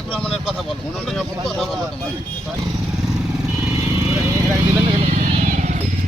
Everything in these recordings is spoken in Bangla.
তারেক রহমানের কথা বলো, কথা বলো।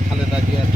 খালেদা জিয়ার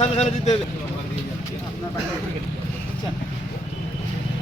সামনে দিতে হবে।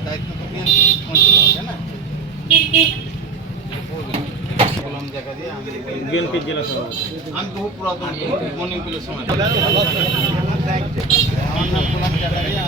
দায়িত্ব তো বিএনপি জেলা সভাপতি। আমি বহু পুরাতন মর্নিং পিলের সময় আমার নাম গোলাম জাকারিয়া।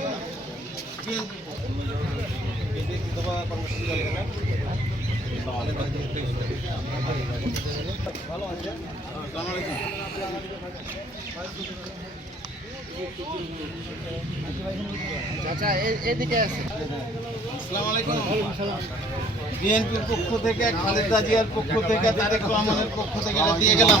বিএনপির পক্ষ থেকে, খালেদা জিয়ার পক্ষ থেকে, তারেক রহমানের পক্ষ থেকে দিয়ে গেলাম।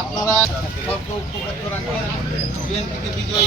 আপনারা সবকে উপকৃত রাখবেন, বিএনপিকে বিজয়ী।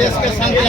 দেশকে শান্তি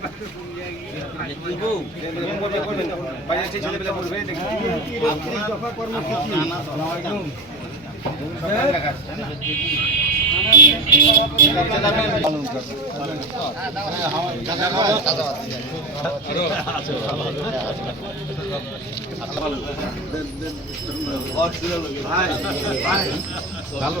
ভালো।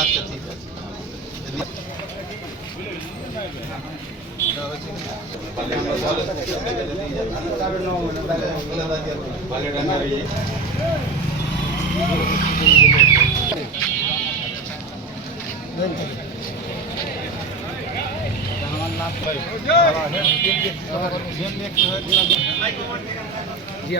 আচ্ছা ঠিক আছে।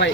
ভাই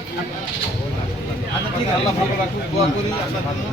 আচ্ছা ঠিক আছে, আল্লাহ ভালো রাখুন, দোয়া করি আপনার জন্য।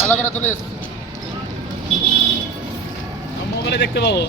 ভালো করে তুলে মোবাইলে দেখতে পাবো।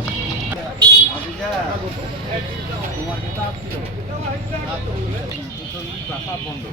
বন্ধ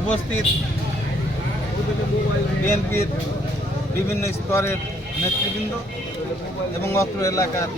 উপস্থিত বিএনপির বিভিন্ন স্তরের নেতৃবৃন্দ এবং অত্র এলাকার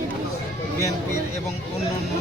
বিএনপির এবং অন্য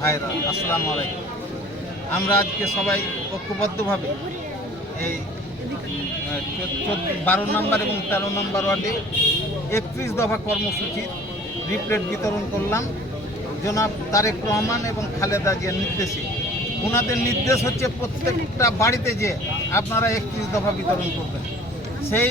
ভাইরা, আসসালামু আলাইকুম। আমরা আজকে সবাই ঐক্যবদ্ধভাবে এই 12 নম্বর এবং 13 নম্বর ওয়ার্ডে 31 দফা কর্মসূচির লিফলেট বিতরণ করলাম জনাব তারেক রহমান এবং খালেদা জিয়ার নির্দেশে। ওনাদের নির্দেশ হচ্ছে প্রত্যেকটা বাড়িতে যে আপনারা 31 দফা বিতরণ করবেন। সেই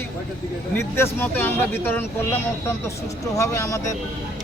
নির্দেশ মতো আমরা বিতরণ করলাম। অত্যন্ত সুষ্ঠুভাবে আমাদের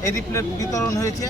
এই লিফলেট বিতরণ হয়েছে।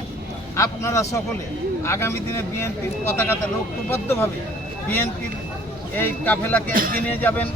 আপনারা সকলে আগামী দিনে বিএনপির পতাকাতে ঐক্যবদ্ধভাবে বিএনপির এই কাফেলাকে এগিয়ে নিয়ে যাবেন,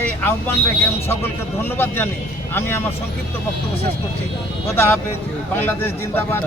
এই আহ্বান রেখে এবং সকলকে ধন্যবাদ জানিয়ে আমি আমার সংক্ষিপ্ত বক্তব্য শেষ করছি। খোদা হাফেজ। বাংলাদেশ জিন্দাবাদ,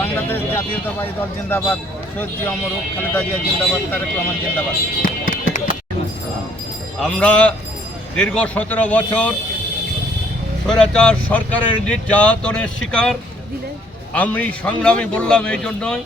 বাংলাদেশ জাতীয়তাবাদী দল জিন্দাবাদ, শহীদ জিয়া অমর হোক, খালেদা জিয়া জিন্দাবাদ, তারেক রহমান জিন্দাবাদ। আমরা দীর্ঘ 17 বছর স্বৈরাচার সরকারের নির্যাতনের শিকার। আমি সংগ্রামী বললাম এই জন্যই